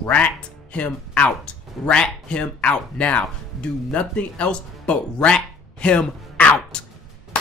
rat him out. Rat him out now. Do nothing else but rat him out.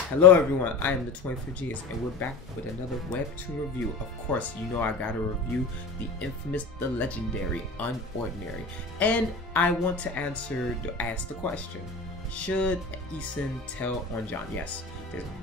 Hello everyone, I am the 24 Genius and we're back with another webtoon review. Of course, you know I gotta review the infamous, the legendary, Unordinary. And I want to ask the question, should Isen tell on John? Yes.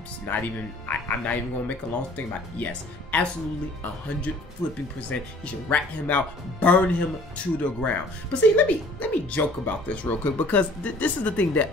It's not even, I'm not even gonna make a long thing about it. Yes, absolutely 100% he should rat him out, burn him to the ground. But see, let me joke about this real quick, because this is the thing that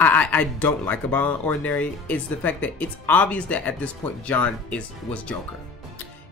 I don't like about Unordinary, is the fact that it's obvious that at this point John was Joker.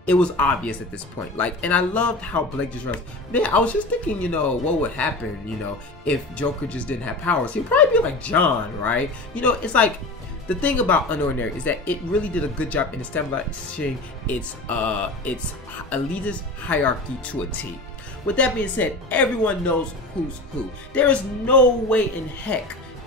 It was obvious at this point, and I loved how Blake just runs. Man, I was just thinking, what would happen, if Joker just didn't have powers? He'd probably be like John, right? It's like, the thing about Unordinary is that it really did a good job in establishing its elitist hierarchy to a T. With that being said, everyone knows who's who. There is no way in heck,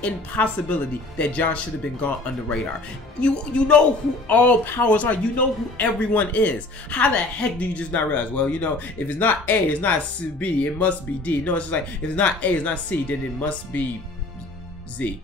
impossibility, that John should have been gone under radar. You know who all powers are. You know who everyone is. How the heck do you just not realize? Well, if it's not A, it's not B, it must be D. No, it's just like, if it's not A, it's not C, then it must be Z.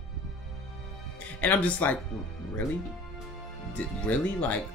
And I'm just like, really? Really? Like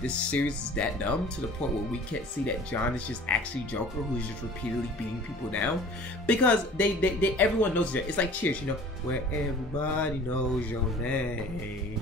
this series is that dumb to the point where we can't see that John is just actually Joker, who's just repeatedly beating people down? Because everyone knows it. It's like Cheers, where everybody knows your name,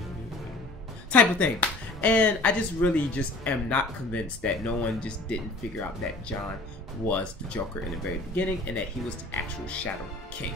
type of thing. And I just really am not convinced that no one just didn't figure out that John was the Joker in the very beginning and that he was the actual Shadow King.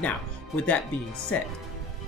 Now, with that being said,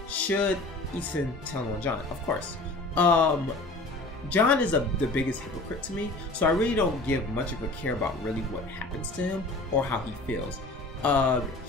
should Isen tell on John? Of course. John is the biggest hypocrite to me, so I really don't give much of a care about really what happens to him or how he feels.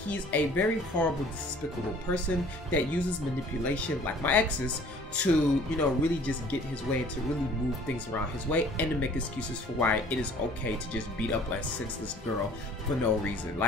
He's a very horrible, despicable person that uses manipulation, like my exes, to, really just get his way and to really move things around his way and to make excuses for why it is okay to just beat up a senseless girl for no reason.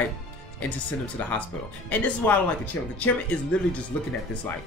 And to send him to the hospital. And this is why I don't like the chairman. The chairman is literally just looking at this like,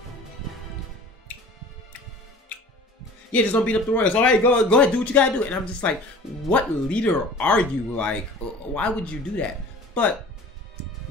yeah, just don't beat up the Royals. All right, go ahead, do what you gotta do. And I'm just like, what leader are you? Like, why would you do that? But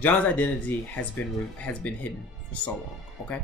John's identity has been hidden for so long, okay?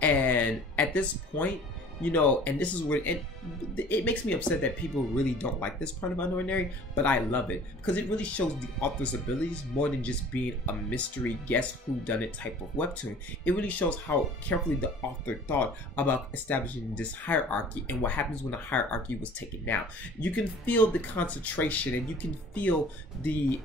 And at this point, and this is where it makes me upset that people really don't like this part of Unordinary, but I love it because it really shows the author's abilities more than just being a mystery guess whodunit type of webtoon. It really shows how carefully the author thought about establishing this hierarchy and what happens when the hierarchy was taken down. You can feel the concentration and you can feel the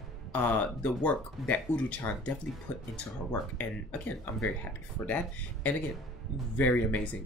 work that Udo-chan definitely put into her work, and again, I'm very happy for that. And again, very amazing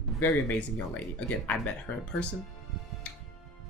young lady. Again, I met her in person.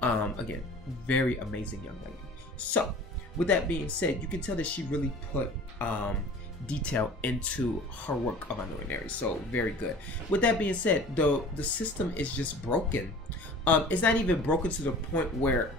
Again, very amazing young lady. So with that being said, you can tell that she really put detail into her work of Unordinary, so very good. With that being said, the system is just broken. It's not even broken to the point where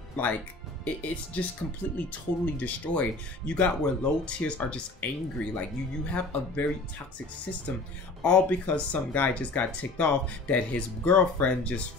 it's just completely totally destroyed. You got where low tiers are just angry. You have a very toxic system, all because some guy just got ticked off that his girlfriend just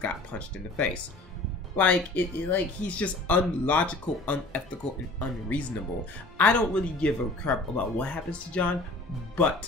got punched in the face. He's just unlogical, unethical, and unreasonable. I don't really give a crap about what happens to John, but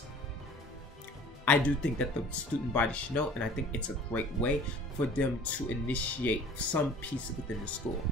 I do think that the student body should know, and I think it's a great way for them to initiate some peace within the school.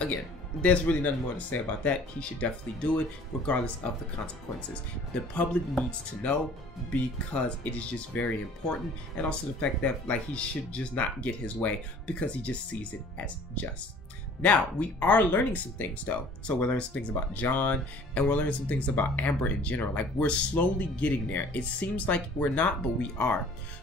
Again, there's really nothing more to say about that. He should definitely do it regardless of the consequences. The public needs to know because it is just very important, and also the fact that he should just not get his way because he just sees it as just. Now, we are learning some things though. So we're learning some things about John, and we're learning some things about Amber in general. We're slowly getting there. It seems like we're not, but we are.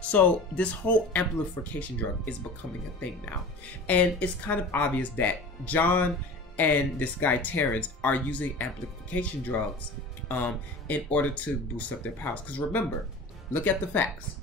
So this whole amplification drug is becoming a thing now. And it's kind of obvious that John and this guy Terrence are using amplification drugs in order to boost up their powers. Because remember, look at the facts.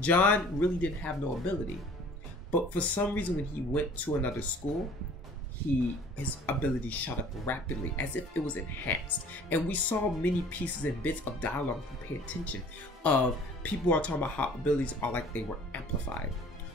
John really didn't have no ability. But for some reason, when he went to another school, his ability shot up rapidly, as if it was enhanced. And we saw many pieces and bits of dialogue, if you pay attention, of people are talking about how abilities are like they were amplified.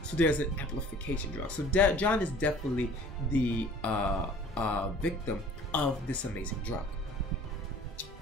So there's an amplification drug. So John is definitely the victim of this amazing drug.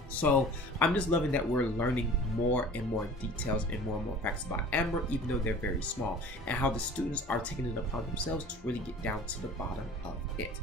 So I'm just loving that we're learning more and more details and more facts about Ember, even though they're very small, and how the students are taking it upon themselves to really get down to the bottom of it.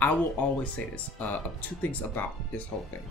I will always say this, two things about this whole thing.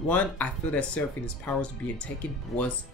One, I feel that Seraphina's powers being taken was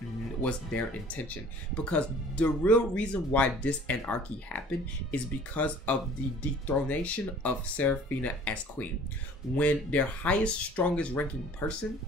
their intention, because the real reason why this anarchy happened is because of the dethronation of Seraphina as queen. When their highest, strongest ranking person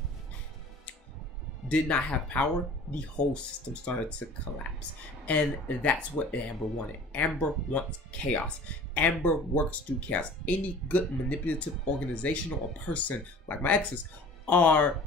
did not have power, the whole system started to collapse. And that's what Ember wanted. Ember wants chaos. Ember works through chaos. Any good manipulative organization or person, like my exes, are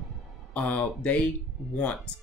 they want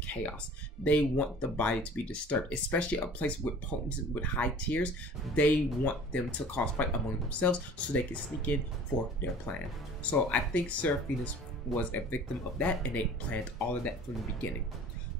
chaos. They want the body to be disturbed, especially a place with potency, with high tiers. They want them to cause fight among themselves so they can sneak in for their plan. So I think Seraphina was a victim of that, and they planned all of that from the beginning.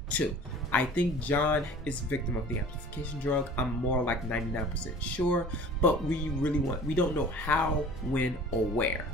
2, I think John is victim of the amplification drug. I'm more like 99% sure, but we don't know how, when, or where.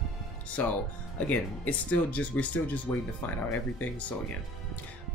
So again, we're still just waiting to find out everything. So again,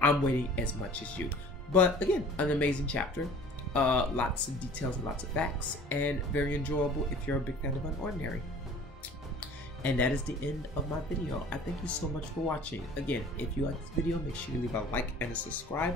I'm waiting as much as you. But again, an amazing chapter. Lots of details and lots of facts, and very enjoyable if you're a big fan of Unordinary. And that is the end of my video. I thank you so much for watching. Again, if you like this video, make sure you leave a like and a subscribe.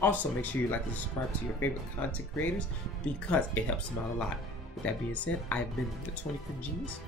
Also, make sure you like and subscribe to your favorite content creators, because it helps them out a lot. With that being said, I've been the 25th Genius.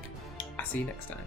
I'll see you next time.